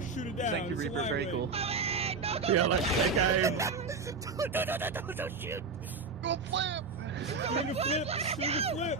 I shoot it down. Thank you, Reaper. Very cool. Yeah, let's take aim. Don't shoot. Go flip. Doing a flip. Doing a flip.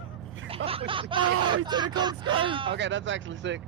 Oh, he did a corkscrew. Okay, that's actually sick.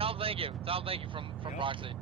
Tom, thank you. Tom, thank you from Roxy.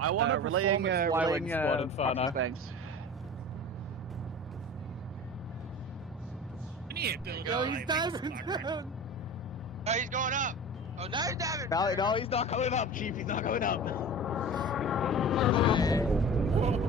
I want to relaying relaying squad Inferno. Thanks. We need to build Yo, a he's diving down. Oh, he's going up. Oh, now he's diving. No, he's not going up, Chief. He's not going up.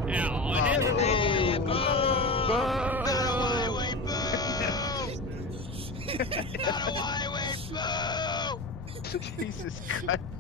Ow, it is. Boo! Not a highway, boo! Not a highway, boo! Jesus Christ.